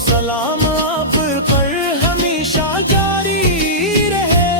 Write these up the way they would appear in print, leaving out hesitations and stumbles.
سلام آپ پر ہمیشہ جاری رہے۔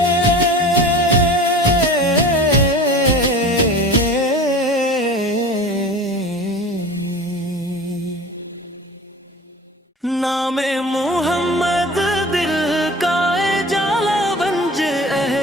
نام محمد دل کا اجالا بنج ہے،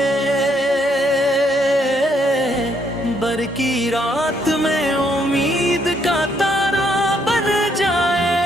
بر کی رات میں امید کا تارا بن جائے،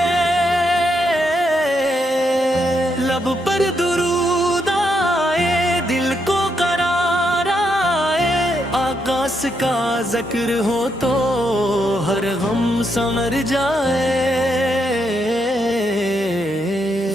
لب پر درود آئے، دل کو قرار آئے، آقاس کا ذکر ہو تو ہر غم سمر جائے۔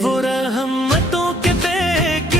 وہ رحمتوں کے بیگ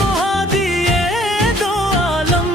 وہ ہادی دو عالم،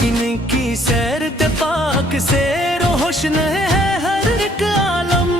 ان کی سیر پاک سے روشن ہے ہر ایک عالم۔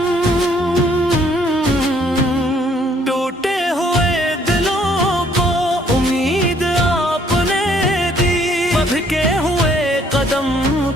ٹوٹے ہوئے دلوں کو امید آپ نے دی، بھٹکے ہوئے قدم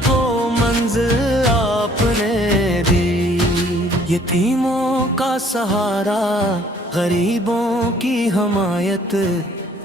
کو منزل آپ نے دی۔ یتیموں کا سہارا، غریبوں کی حمایت،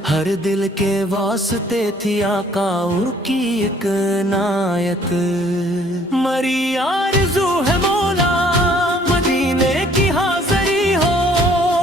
ہر دل کے واسطے تھی آقا اور کی ایک عنایت۔ مری آرزو ہے مولا مدینے کی حاضری ہو،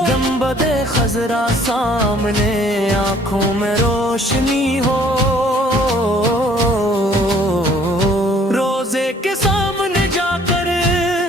گنبد خضرا سامنے آنکھوں میں روشنی ہو، روزے کے سامنے جا کر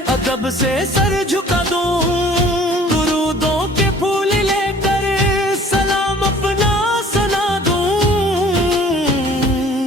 ادب سے سر جھکا دوں، درودوں کے پھول لے کر سلام اپنا سنا دوں،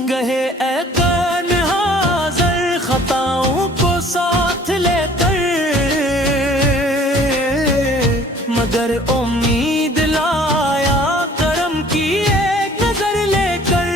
کہے اے کون حاضر خطاؤں کو ساتھ لے کر، مگر امید لایا کرم کی ایک نظر لے کر۔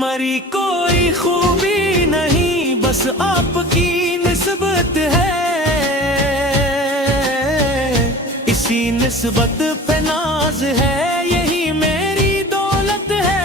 مری کوئی خوبی نہیں بس آپ کی نسبت ہے، اسی نسبت پہ ناز ہے، یہی میری دولت ہے۔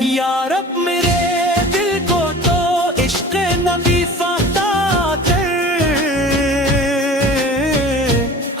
یا رب میرے دل کو تو عشق نبی فاتح کر،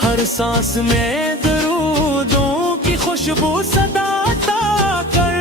ہر سانس میں درودوں کی خوشبو صدا عطا کر،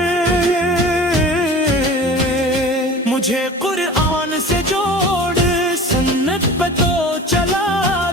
مجھے قرآن سے جوڑ سنت پہ تو چلا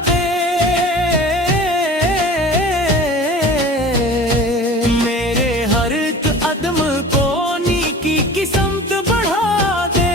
دے، میرے ہر ایک عدم کو نیکی کی سمت بڑھا دے،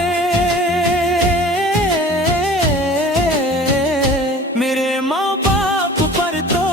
میرے ماں باپ پر تو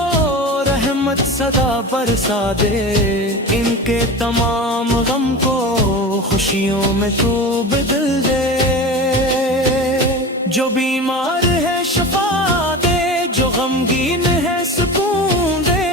رحمت صدا برسا دے، ان کے تمام غم کو خوشیوں میں تو بدل دے، جو بیمار ہے شفا دے، جو غمگین ہے سکون دے،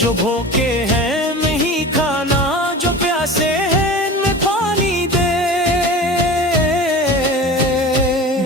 جو بھوکے ہیں نہیں کھانا، جو پیاسے ہیں ان میں پانی دے،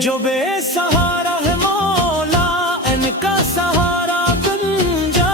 جو بے سہارا ہے مولا ان کا سہارا بن جا،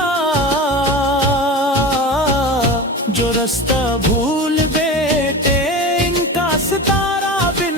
جو رستہ بھول بیٹے ان کا ستارہ بن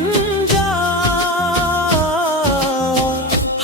جا،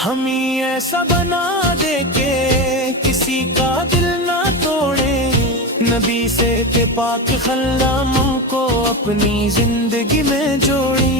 ہمیں ایسا بنا دے کہ کسی کا دل نہ توڑے، نبی سے کہ پاک خلام کو اپنی زندگی میں جوڑی،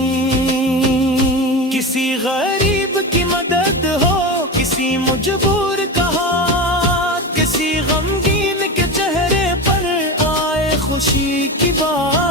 کسی غریب کی مدد ہو، کسی مجبور کا ہاتھ، کسی غمگین کے چہرے پر آئے خوشی کی بات،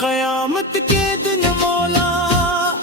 قیامت کے دن مولا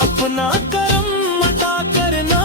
اپنا کرم عطا کرنا،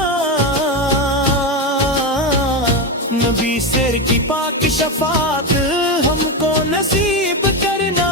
نبی سر کی پاک شفاعت ہم کو نصیب کرنا،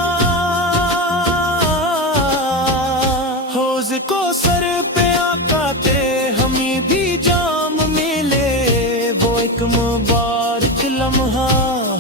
حوض کو سر پہ آقا تے ہمیں بھی جام ملے، وہ ایک مبارک لمحہ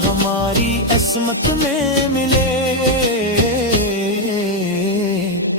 ہماری عصمت میں ملے،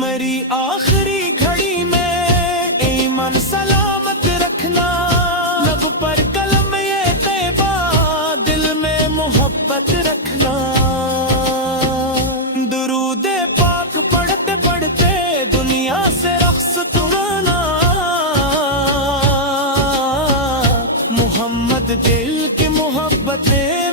میری آخری گھڑی میں ایمان سلامت رکھنا، لب پر کلم یہ طیبہ، دل میں محبت رکھنا،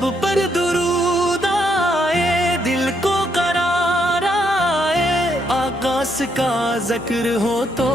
لب پر درود آئے، دل کو قرار آئے، آقاس کا ذکر ہو تو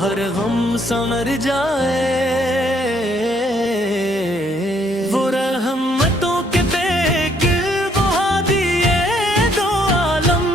ہر غم سمر جائے۔ وہ رحمتوں کے بیگل وہ ہادی دو عالم،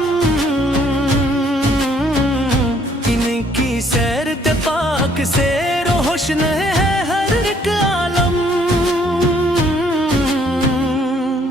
ان کی سیر پاک سے روشن ہے ہر ایک عالم۔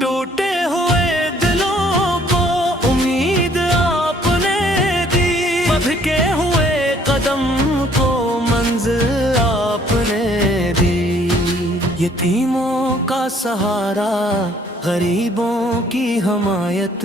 ٹوٹے ہوئے دلوں کو امید آپ نے دی، بھٹکے ہوئے قدم کو منزل آپ نے دی۔ یتیموں کا سہارا، غریبوں کی حمایت،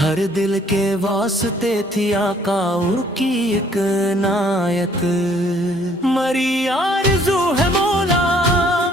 ہر دل کے واسطے تھی آقا ان کی ایک عنایت۔ مری آرزو ہے مولا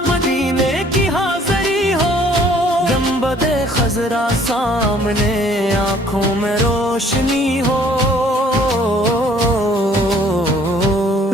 مدینے کی حاضری ہو، گنبد خضرا سامنے آنکھوں میں روشنی ہو،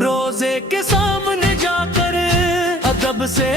روزے کے سامنے جا کر ادب سے